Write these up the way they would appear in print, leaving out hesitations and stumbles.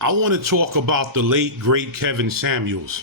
I want to talk about the late, great Kevin Samuels.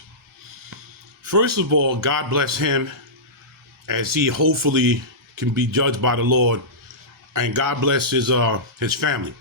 First of all, God bless him as he hopefully can be judged by the Lord, and God bless his family.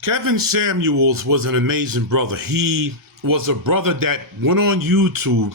Kevin Samuels was an amazing brother. He was a brother that went on YouTube,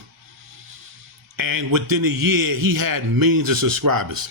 and within a year, he had millions of subscribers.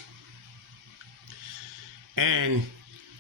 And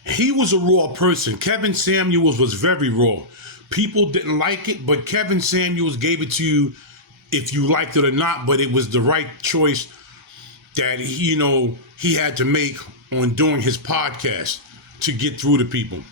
he was a raw person. Kevin Samuels was very raw. People didn't like it, but Kevin Samuels gave it to you if you liked it or not, but it was the right choice that he had to make on doing his podcast to get through to people.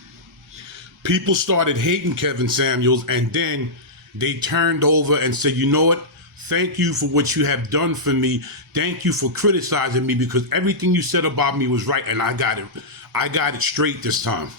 People started hating Kevin Samuels, and then they turned over and said, you know what? Thank you for what you have done for me. Thank you for criticizing me, because everything you said about me was right, and I got it. I got it straight this time.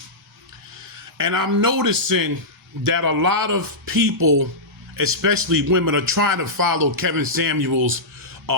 And I'm noticing that a lot of people, especially women, are trying to follow Kevin Samuels'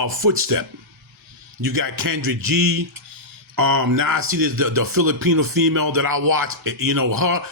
footstep. You got Kendra G. Now I see this, the Filipino female that I watch, her.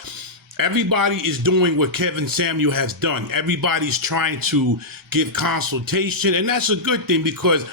Everybody is doing what Kevin Samuel has done. Everybody's trying to give consultation, and that's a good thing, because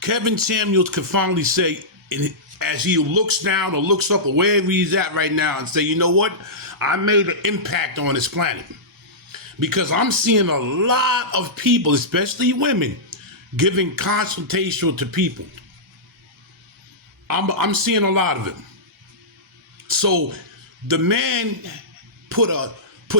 Kevin Samuels could finally say, as he looks down or looks up or wherever he's at right now, and say, you know what? I made an impact on this planet. Because I'm seeing a lot of people, especially women, giving consultation to people. I'm seeing a lot of it. So the man put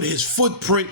his footprint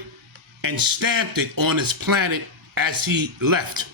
and stamped it on this planet as he left.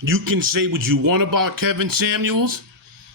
You can say what you want about Kevin Samuels.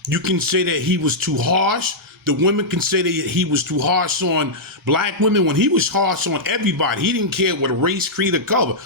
You can say that he was too harsh. The women can say that he was too harsh on black women, when he was harsh on everybody. He didn't care what race, creed, or color.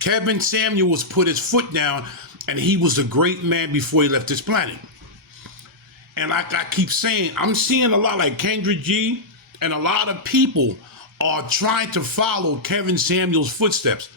Kevin Samuels put his foot down, and he was a great man before he left this planet. And like I keep saying, I'm seeing a lot like Kendra G, and a lot of people are trying to follow Kevin Samuels' footsteps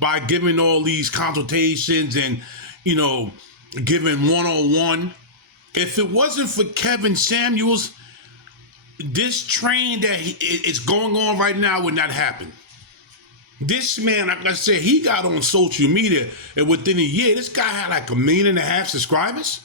by giving all these consultations and, giving one-on-one. If it wasn't for Kevin Samuels, this train that is going on right now would not happen. This man, like I said, he got on social media, and within a year, this guy had like 1.5 million subscribers.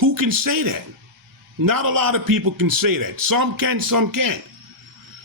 Who can say that? Not a lot of people can say that. Some can, some can't.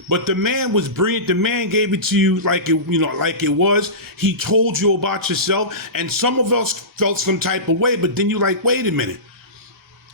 But the man was brilliant. The man gave it to you like it was. He told you about yourself, and some of us felt some type of way, but then you're like, wait a minute.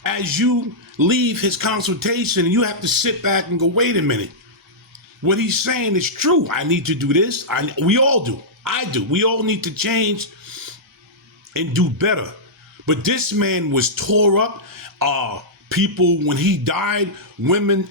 As you leave his consultation, you have to sit back and go, wait a minute. What he's saying is true. I need to do this. We all do. I do. We all need to change and do better. But this man was tore up. People, when he died, women,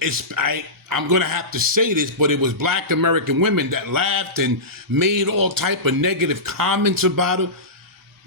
I'm going to have to say this, but it was Black American women that laughed and made all type of negative comments about it.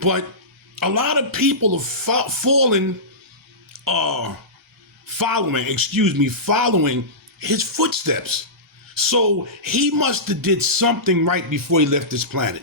But a lot of people are following his footsteps. So he must have did something right before he left this planet.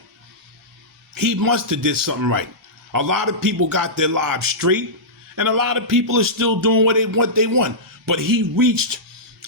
He must have did something right. A lot of people got their lives straight, and a lot of people are still doing what they want. But he reached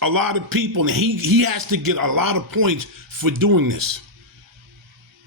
a lot of people, and he has to get a lot of points for doing this.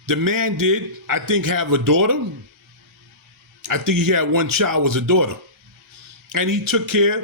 The man did, I think, have a daughter. I think he had one child, was a daughter. And he took care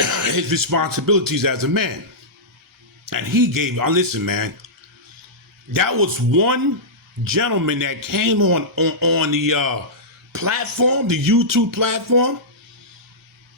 of his responsibilities as a man. And he gave, listen, man, that was one gentleman that came on the platform, the YouTube platform,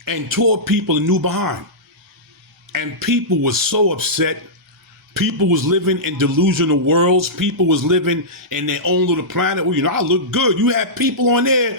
and tore people a new behind. And people were so upset. People was living in delusional worlds. People was living in their own little planet. Well, I look good. You have people on there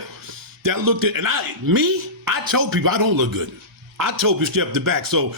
that looked at, and I told people I don't look good. I told people straight up the back. So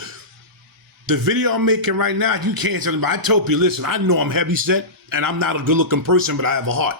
the video I'm making right now, you can't tell them. I told people, listen, I know I'm heavy set, and I'm not a good looking person, but I have a heart.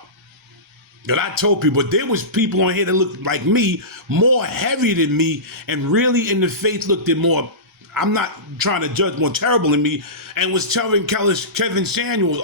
But I told people, but there was people on here that looked like me, more heavy than me, and really in the face looked at more, I'm not trying to judge, more terrible than me, and was telling Kevin Samuels,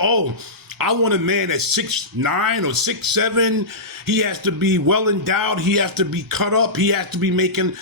I want a man that's 6'9" or 6'7". He has to be well endowed. He has to be cut up. He has to be making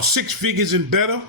6 figures and better.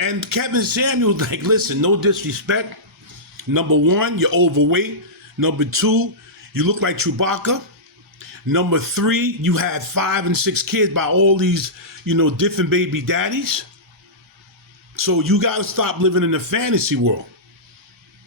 And Kevin Samuels, like, listen, no disrespect, Number one, you're overweight. Number two, you look like Chewbacca. Number three, you had 5 and 6 kids by all these, different baby daddies. So you got to stop living in the fantasy world.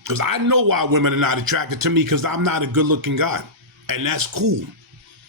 Because I know why women are not attracted to me, because I'm not a good-looking guy. And that's cool.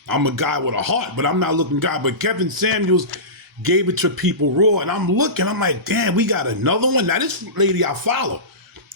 I'm a guy with a heart, but I'm not a looking guy. But Kevin Samuels gave it to people raw, and I'm looking. I'm like, damn, we got another one? Now, this lady I follow,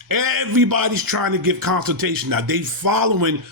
everybody's trying to give consultation. Now, they following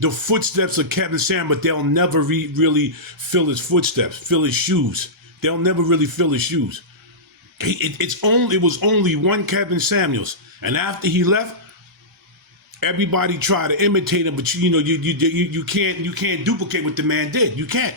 the footsteps of Kevin Samuels, but they'll never really fill his footsteps, fill his shoes. They'll never really fill his shoes. It was only one Kevin Samuels, and after he left, everybody tried to imitate him, but you can't duplicate what the man did. You can't.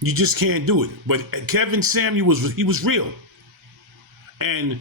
You just can't do it. But Kevin Samuels was real, and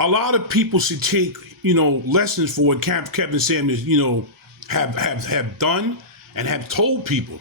a lot of people should take lessons for what Kevin Samuels have done and have told people.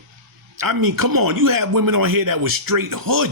I mean, come on, you have women on here that was straight hood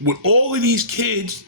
with all of these kids,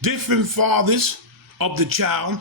different fathers of the child,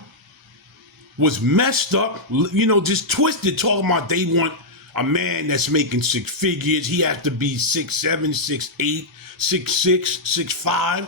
was messed up, just twisted, talking about they want a man that's making 6 figures. He has to be 6'7", 6'8", 6'6", 6'5".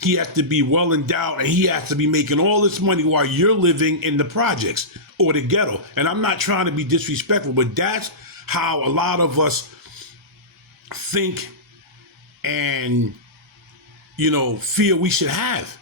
He has to be well endowed, and he has to be making all this money while you're living in the projects or the ghetto. And I'm not trying to be disrespectful, but that's how a lot of us think and, feel we should have.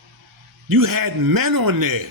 You had men on there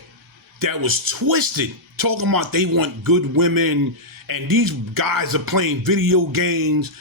that was twisted, talking about they want good women, and these guys are playing video games,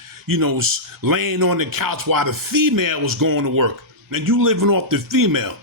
laying on the couch while the female was going to work. And you living off the female.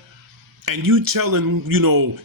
And you telling,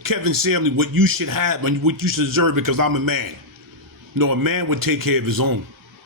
Kevin Samuels what you should have and what you should deserve because I'm a man. No, a man would take care of his own.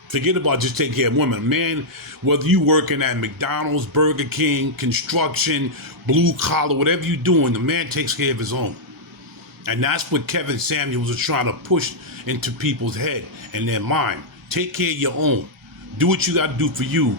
Forget about just taking care of women. A man, whether you working at McDonald's, Burger King, construction, blue collar, whatever you're doing, the man takes care of his own. And that's what Kevin Samuels was trying to push into people's head and their mind. Take care of your own. Do what you got to do for you.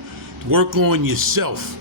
Work on yourself.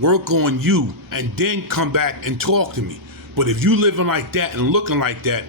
Work on you, and then come back and talk to me. But if you living like that and looking like that,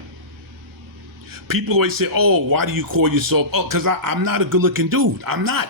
people always say, oh, why do you call yourself? Oh, because I'm not a good-looking dude. I'm not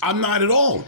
at all.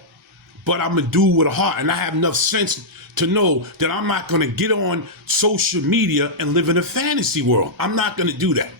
But I'm a dude with a heart, and I have enough sense to know that I'm not going to get on social media and live in a fantasy world. I'm not going to do that.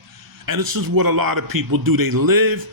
And this is what a lot of people do. They live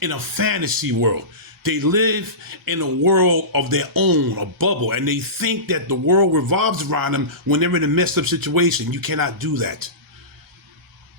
in a fantasy world. They live in a world of their own, a bubble, and they think that the world revolves around them when they're in a messed up situation. You cannot do that.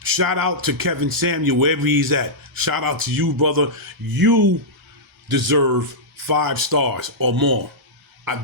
Shout out to Kevin Samuels, wherever he's at. Shout out to you, brother. You deserve 5 stars or more.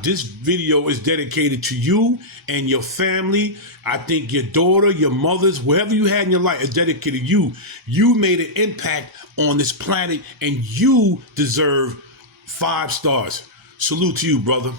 This video is dedicated to you and your family. I think your daughter, your mothers, whoever you had in your life is dedicated to you. You made an impact on this planet, and you deserve 5 stars. Salute to you, brother.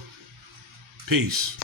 Peace.